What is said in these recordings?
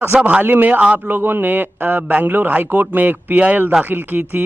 साहब, हाल ही में आप लोगों ने बेंगलुरु हाई कोर्ट में एक पीआईएल दाखिल की थी।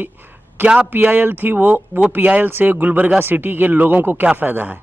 क्या पीआईएल थी वो पीआईएल से गुलबर्गा सिटी के लोगों को क्या फ़ायदा है?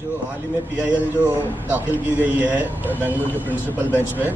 जो हाल ही में पीआईएल जो दाखिल की गई है बेंगलुरु के प्रिंसिपल बेंच पे,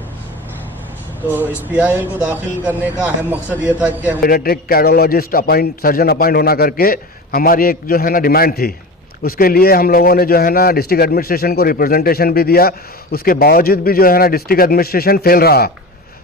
तो इस पीआईएल को दाखिल करने का अहम मकसद ये था कि पीडियाट्रिक कार्डियोलॉजिस्ट सर्जन अपॉइंट होना करके हमारी एक जो है ना डिमांड थी। उसके लिए हम लोगों ने जो है ना डिस्ट्रिक्ट एडमिनिस्ट्रेशन को रिप्रेजेंटेशन भी दिया। उसके बावजूद भी जो है ना डिस्ट्रिक्ट एडमिनिस्ट्रेशन फेल रहा।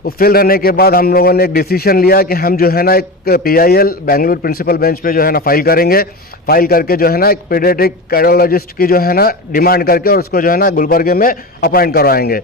वो फेल रहने के बाद हम लोगों ने एक डिसीजन लिया कि हम जो है ना एक पीआईएल बेंगलुरु प्रिंसिपल बेंच पे जो है ना फाइल करेंगे। फाइल करके जो है ना एक पीडियाट्रिक कार्डियोलॉजिस्ट की जो है ना डिमांड करके और उसको जो है ना गुलबर्गे में अपॉइंट करवाएंगे।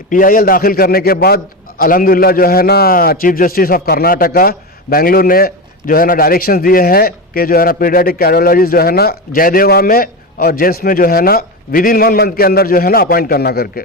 पीआईएल दाखिल करने के बाद अल्हम्दुलिल्लाह जो है ना chief justice of Karnataka Bengaluru ने जो है ना डायरेक्शंस दिए हैं कि जो है ना पीडियाट्रिक कार्डियोलॉजिस्ट जो है ना जयदेवा में और जेम्स में जो है ना विद इन 1 मंथ के अंदर जो है ना अपॉइंट करना करके।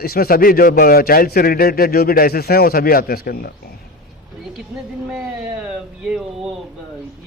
इसमें सभी जो चाइल्ड से रिलेटेड जो भी डायसिस हैं वो सभी आते हैं इसके अंदर। ये कितने दिन में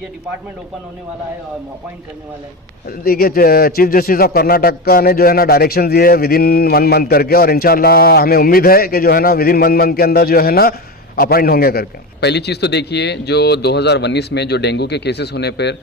ये डिपार्टमेंट ओपन होने वाला है और अपॉइंट करने वाला है? देखिए, चीफ जस्टिस ऑफ कर्नाटका ने जो है ना डायरेक्शन दिए है विद इन 1 मंथ करके, और इंशाल्लाह हमें उम्मीद है कि जो है ना विद इन 1 मंथ के अंदर जो है ना अपॉइंट होंगे करके। पहली चीज़ तो देखिए, जो 2019 में जो डेंगू के केसेस होने पर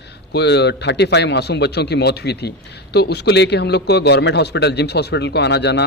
35 मासूम बच्चों की मौत हुई थी, तो उसको लेके हम लोग को गवर्नमेंट हॉस्पिटल जिम्स हॉस्पिटल को आना जाना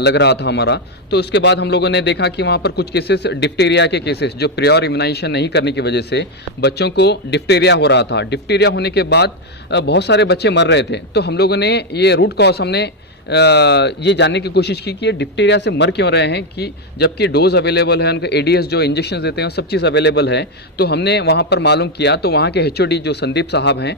लग रहा था हमारा। तो उसके बाद हम लोगों ने देखा कि वहाँ पर कुछ केसेस डिप्टेरिया के केसेस जो प्रियोर इम्यूनाइजेशन नहीं करने की वजह से बच्चों को डिप्टेरिया हो रहा था। डिप्टेरिया होने के बाद बहुत सारे बच्चे मर रहे थे। तो हम लोगों ने ये रूट कॉज हमने ये जानने की कोशिश की कि ये डिप्टेरिया से मर क्यों रहे हैं, कि जबकि डोज अवेलेबल है, उनके एडीएस जो इंजेक्शन देते हैं सब चीज़ अवेलेबल है। तो हमने वहाँ पर मालूम किया, तो वहाँ के एचओडी जो संदीप साहब हैं,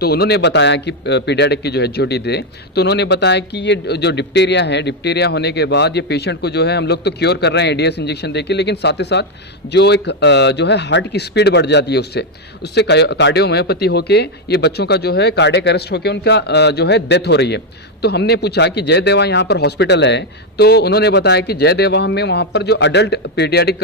तो उन्होंने बताया कि पीडियाट्रिक के जो एचओडी थे, तो उन्होंने बताया कि ये जो डिप्टेरिया है, डिप्टेरिया होने के बाद ये पेशेंट को जो है हम लोग तो क्योर कर रहे हैं एडीएस इंजेक्शन देके, लेकिन साथ ही साथ जो है हार्ट की स्पीड बढ़ जाती है, उससे कार्डियोमायोपैथी होके ये बच्चों का जो है कार्डियक अरेस्ट होकर उनका जो है डेथ हो रही है। तो हमने पूछा कि जयदेवा यहाँ पर हॉस्पिटल है, तो उन्होंने बताया कि जयदेवा में वहाँ पर जो अडल्ट पीडियाट्रिक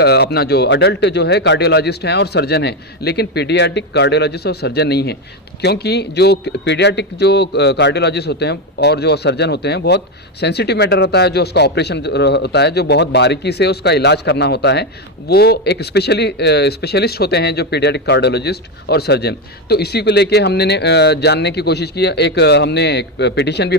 अपना जो अडल्ट जो है कार्डियोलॉजिस्ट हैं और सर्जन हैं, लेकिन पीडियाट्रिक कार्डियोलॉजिस्ट और सर्जन नहीं है, क्योंकि जो पीडियाट्रिक जो कार्डियोलॉजिस्ट होते हैं और जो सर्जन होते हैं बहुत सेंसिटिव मैटर होता है, जो उसका ऑपरेशन होता है, जो बहुत बारीकी से उसका इलाज करना होता है, वो एक स्पेशलिस्ट होते हैं जो पीडियाट्रिक कार्डियोलॉजिस्ट और सर्जन। तो इसी को लेके हमने जानने की कोशिश की। हमने एक पिटिशन भी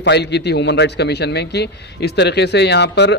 फाइल की थी ह्यूमन राइट्स कमीशन में कि इस तरीके से यहाँ पर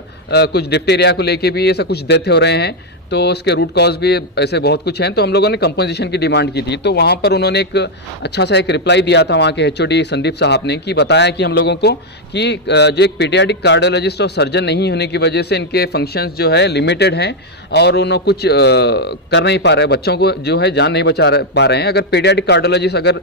कुछ डिप्टेरिया को लेके भी ऐसा कुछ डेथ हो रहे हैं, तो उसके रूट कॉज भी ऐसे बहुत कुछ हैं। तो हम लोगों ने कंपोजिशन की डिमांड की थी। तो वहाँ पर उन्होंने एक अच्छा सा एक रिप्लाई दिया था वहाँ के एचओडी संदीप साहब ने, कि बताया कि हम लोगों को कि जो एक पीडियाट्रिक कार्डियोलॉजिस्ट और सर्जन नहीं होने की वजह से इनके फंक्शंस जो है लिमिटेड हैं और उन्होंने कुछ कर नहीं पा रहे, बच्चों को जो है जान नहीं पा रहे हैं। अगर पीडियाट्रिक कार्डियोलॉजिस्ट अगर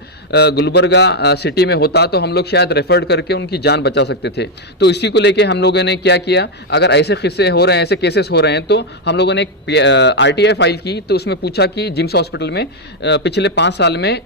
गुलबर्गा सिटी में होता तो हम लोग शायद रेफर करके उनकी जान बचा सकते थे। तो इसी को लेके हम लोगों ने क्या किया, अगर ऐसे किस्से हो रहे हैं, ऐसे केसेस हो रहे हैं, तो हम लोगों ने एक आरटीआई फाइल की। तो उसमें पूछा कि जिम्स हॉस्पिटल में पिछले 5 साल में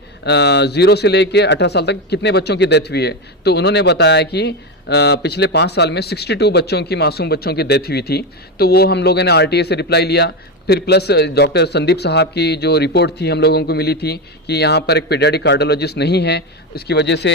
0 से लेके 18 साल तक कितने बच्चों की डेथ हुई है। तो उन्होंने बताया कि पिछले 5 साल में 62 बच्चों की, मासूम बच्चों की डेथ हुई थी। तो वो हम लोगों ने आरटीआई से रिप्लाई लिया। फिर प्लस डॉक्टर संदीप साहब की जो रिपोर्ट थी हम लोगों को मिली थी कि यहाँ पर एक पीडियाट्रिक कार्डियोलॉजिस्ट नहीं है, इसकी वजह से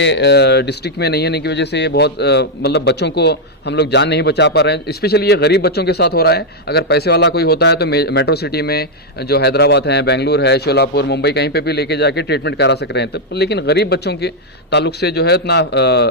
डिस्ट्रिक्ट में नहीं होने की वजह से ये बहुत मतलब बच्चों को हम लोग जान नहीं बचा पा रहे हैं। स्पेशली ये गरीब बच्चों के साथ हो रहा है। अगर पैसे वाला कोई होता है तो मेट्रो सिटी में जो हैदराबाद है, बेंगलुरु है, शोलापुर, मुंबई, कहीं पर भी लेके जाके ट्रीटमेंट करा सक रहे हैं। तो लेकिन गरीब बच्चों के ताल्लुक से जो है उतना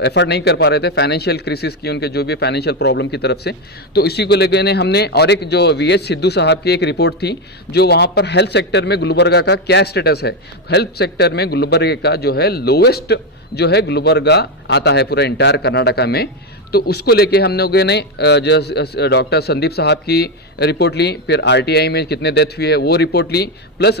एफर्ट नहीं कर पा रहे थे, फाइनेंशियल क्राइसिस की, उनके जो भी फाइनेंशियल प्रॉब्लम की तरफ से। तो इसी को लेकर हमने और एक जो वीएच सिद्धू साहब की एक रिपोर्ट थी, जो वहां पर हेल्थ सेक्टर में गुलबर्गा का क्या स्टेटस है। हेल्थ सेक्टर में गुलबर्गा का जो है लोवेस्ट जो है गुलबर्गा आता है पूरा इंटायर कर्नाटका में। तो उसको लेके हम लोगों ने जो डॉक्टर संदीप साहब की रिपोर्ट ली, फिर आरटीआई में कितने डेथ हुई है वो रिपोर्ट ली, प्लस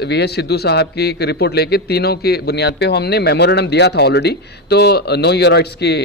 वीएच सिद्धू साहब की रिपोर्ट लेके तीनों की बुनियाद पे हमने मेमोरेंडम दिया था ऑलरेडी। तो नो योर राइट्स की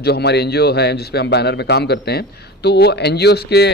जो हमारी एनजीओ है जिस पे हम बैनर में काम करते हैं, तो वो एनजीओस के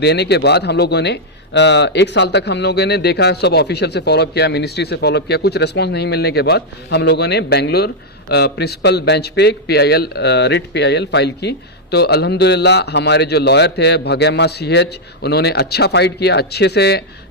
देने के बाद हम लोगों ने 1 साल तक हम लोगों ने देखा, सब ऑफिशियल से फॉलोअप किया, मिनिस्ट्री से फॉलोअप किया, कुछ रिस्पॉन्स नहीं मिलने के बाद हम लोगों ने बेंगलुरु प्रिंसिपल बेंच पे एक PIL रिट PIL फाइल की। तो अल्हम्दुलिल्लाह हमारे जो लॉयर थे भाग्यम्मा CH, उन्होंने अच्छा फाइट किया, अच्छे से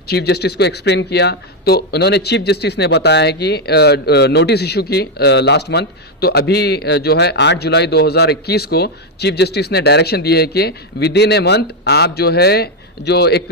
चीफ जस्टिस को एक्सप्लेन किया। तो उन्होंने चीफ जस्टिस ने बताया है कि नोटिस इशू की लास्ट मंथ। तो अभी जो है 8 जुलाई 2021 को चीफ जस्टिस ने डायरेक्शन दी है कि विद इन ए मंथ आप जो है जो एक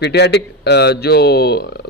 पीडियाट्रिक जो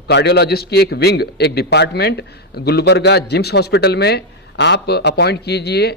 कार्डियोलॉजिस्ट की एक विंग, एक डिपार्टमेंट गुलबर्गा जिम्स हॉस्पिटल में आप अपॉइंट कीजिए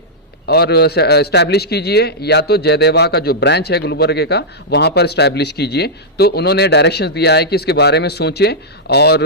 और इस्टेब्लिश कीजिए, या तो जयदेवा का जो ब्रांच है गुलबर्गे का वहाँ पर इस्टेब्लिश कीजिए। तो उन्होंने डायरेक्शंस दिया है कि इसके बारे में सोचें, और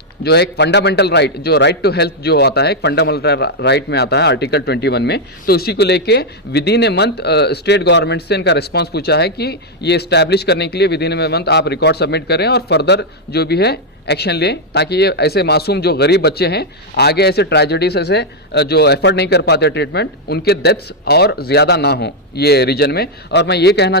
जो एक फंडामेंटल राइट, जो राइट टू हेल्थ जो आता है, एक फंडामेंटल राइट में आता है आर्टिकल 21 में। तो उसी को लेके with in a month state government से इनका रिस्पांस पूछा है कि ये इस्टेब्लिश करने के लिए विद इन ए मंथ आप रिकॉर्ड सबमिट करें और फर्दर जो भी है एक्शन लें, ताकि ये ऐसे मासूम जो गरीब बच्चे हैं आगे ऐसे ट्रेजेडीज ऐसे जो एफर्ट नहीं कर पाते ट्रीटमेंट, उनके डेथ्स और ज़्यादा ना हो ये रीजन में। और मैं ये कहना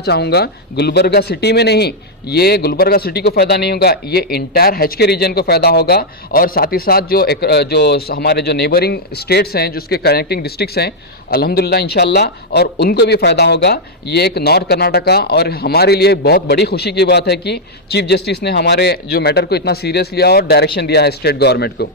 चाहूँगा गुलबर्गा सिटी में नहीं, ये गुलबर्गा सिटी को फ़ायदा नहीं होगा, ये इंटायर HK रीजन को फ़ायदा होगा। और साथ ही साथ जो हमारे जो नेबरिंग स्टेट्स हैं, जिसके कनेक्टिंग डिस्ट्रिक्ट्स हैं, अल्हम्दुलिल्लाह इंशाल्लाह और उनको भी फ़ायदा होगा। ये एक नॉर्थ कर्नाटका और हमारे लिए बहुत बड़ी खुशी की बात है कि चीफ जस्टिस ने हमारे जो मैटर को इतना सीरियस लिया और डायरेक्शन दिया है स्टेट गवर्नमेंट को।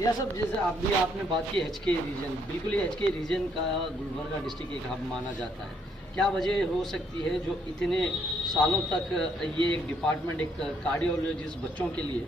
यह सब जैसे आपने बात की HK रीजन, बिल्कुल ही HK रीजन का गुलबर्गा डिस्ट्रिक्ट एक हब माना जाता है। क्या वजह हो सकती है जो इतने सालों तक ये एक डिपार्टमेंट, एक कार्डियोलॉजिस्ट बच्चों के लिए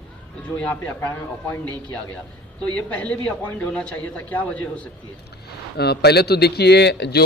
जो यहाँ पे अपॉइंट नहीं किया गया? तो ये पहले भी अपॉइंट होना चाहिए था, क्या वजह हो सकती है? पहले तो देखिए जो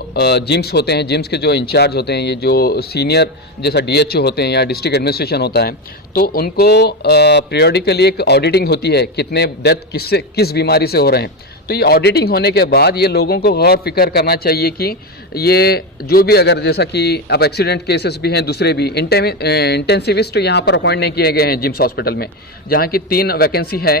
जिम्स होते हैं, जिम्स के जो इंचार्ज होते हैं, ये जो सीनियर जैसा DHO होते हैं या डिस्ट्रिक्ट एडमिनिस्ट्रेशन होता है, तो उनको पीरियडिकली एक ऑडिटिंग होती है कितने डेथ किस बीमारी से हो रहे हैं। तो ये ऑडिटिंग होने के बाद ये लोगों को गौर फिक्र करना चाहिए कि ये जो भी अगर जैसा कि अब एक्सीडेंट केसेस भी हैं, दूसरे भी इंटेंसिविस्ट यहाँ पर अपॉइंट नहीं किए गए हैं जिम्स हॉस्पिटल में, जहाँ की 3 वैकेंसी है,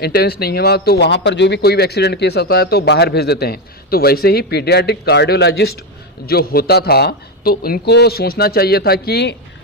इंटेंसिविस्ट नहीं हुआ, तो वहाँ पर जो भी कोई भी एक्सीडेंट केस आता है तो बाहर भेज देते हैं। तो वैसे ही पीडियाट्रिक कार्डियोलॉजिस्ट जो होता था, तो उनको सोचना चाहिए था कि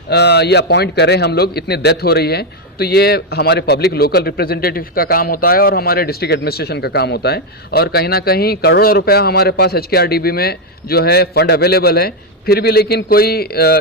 ये अपॉइंट करें हम लोग, इतनी डेथ हो रही है। तो ये हमारे पब्लिक लोकल रिप्रेजेंटेटिव का काम होता है और हमारे डिस्ट्रिक्ट एडमिनिस्ट्रेशन का काम होता है। और कहीं ना कहीं करोड़ों रुपया हमारे पास HKRDB में जो है फंड अवेलेबल है, फिर भी लेकिन कोई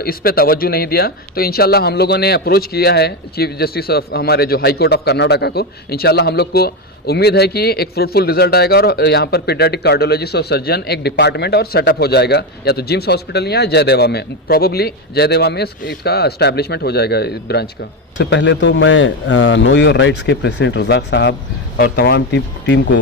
इस पे तवज्जो नहीं दिया। तो इंशाल्लाह हम लोगों ने अप्रोच किया है चीफ जस्टिस ऑफ हमारे जो हाई कोर्ट ऑफ कर्नाटका को। इंशाल्लाह हम लोग को उम्मीद है कि एक फ्रूटफुल रिजल्ट आएगा और यहाँ पर पीडियाट्रिक कार्डियोलॉजिस्ट और सर्जन एक डिपार्टमेंट और सेटअप हो जाएगा, या तो जिम्स हॉस्पिटल या जयदेवा में, प्रोबेबली जयदेवा में इसका एस्टैब्लिशमेंट हो जाएगा इस ब्रांच का। सबसे पहले तो मैं नो योर राइट्स के प्रेसिडेंट रज़ाक साहब और तमाम टीम को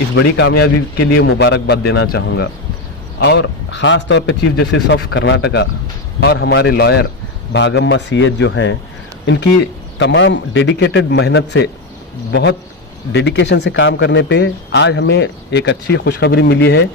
इस बड़ी कामयाबी के लिए मुबारकबाद देना चाहूँगा, और ख़ास तौर पे चीफ जस्टिस ऑफ कर्नाटका और हमारे लॉयर भाग्यम्मा CH जो हैं, इनकी तमाम डेडिकेटेड मेहनत से, बहुत डेडिकेशन से काम करने पे आज हमें एक अच्छी खुशखबरी मिली है।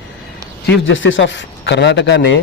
चीफ जस्टिस ऑफ कर्नाटका ने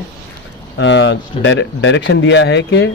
डायरेक्शन दिया है कि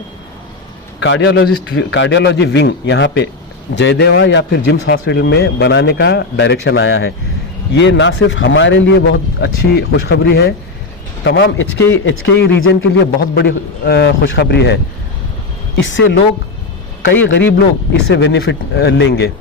कार्डियोलॉजी विंग यहाँ पे जयदेवा या फिर जिम्स हॉस्पिटल में बनाने का डायरेक्शन आया है। ये ना सिर्फ हमारे लिए बहुत अच्छी खुशखबरी है, तमाम HK रीजन के लिए बहुत बड़ी खुशखबरी है। इससे लोग, कई गरीब लोग इससे बेनिफिट लेंगे।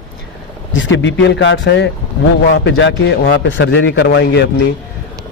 जिसके BPL कार्ड्स हैं वो वहाँ पे जाके वहाँ पे सर्जरी करवाएंगे अपनी,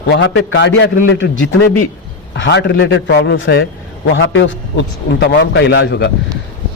वहाँ पे कार्डियक रिलेटेड जितने भी हार्ट रिलेटेड प्रॉब्लम्स है वहाँ पे उन तमाम का इलाज होगा।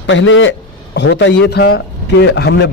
पहले होता ये था कि हमने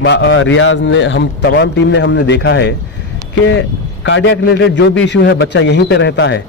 रियाज ने, हम तमाम टीम ने हमने देखा है कि कार्डियक रिलेटेड जो भी इशू है बच्चा यहीं पे रहता है,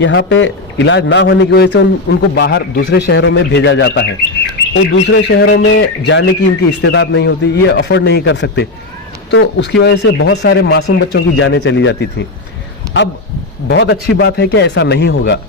यहाँ पे इलाज ना होने की वजह से उनको बाहर दूसरे शहरों में भेजा जाता है। और दूसरे शहरों में जाने की इनकी इस्तेताद नहीं होती, ये अफोर्ड नहीं कर सकते, तो उसकी वजह से बहुत सारे मासूम बच्चों की जानें चली जाती थी। अब बहुत अच्छी बात है कि ऐसा नहीं होगा।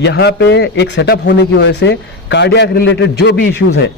यहाँ पे एक सेटअप होने की वजह से कार्डियक रिलेटेड जो भी इश्यूज हैं,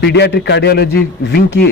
पीडियाट्रिक कार्डियोलॉजी विंग की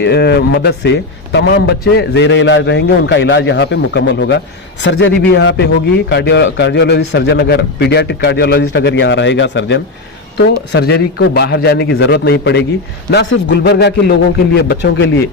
मदद से तमाम बच्चे ज़ेर इलाज रहेंगे, उनका इलाज यहाँ पे मुकम्मल होगा। सर्जरी भी यहाँ पे होगी। कार्डियोलॉजिस्ट सर्जन, अगर पीडियाट्रिक कार्डियोलॉजिस्ट अगर यहाँ रहेगा सर्जन, तो सर्जरी को बाहर जाने की ज़रूरत नहीं पड़ेगी। ना सिर्फ गुलबर्गा के लोगों के लिए, बच्चों के लिए,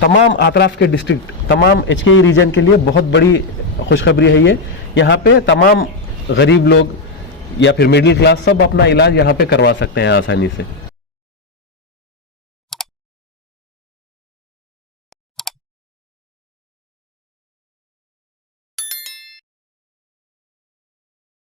तमाम आतराफ के डिस्ट्रिक्ट, तमाम HK रीजन के लिए बहुत बड़ी खुशखबरी है ये। यहाँ पे तमाम गरीब लोग या फिर मिडिल क्लास सब अपना इलाज यहाँ पे करवा सकते हैं आसानी से।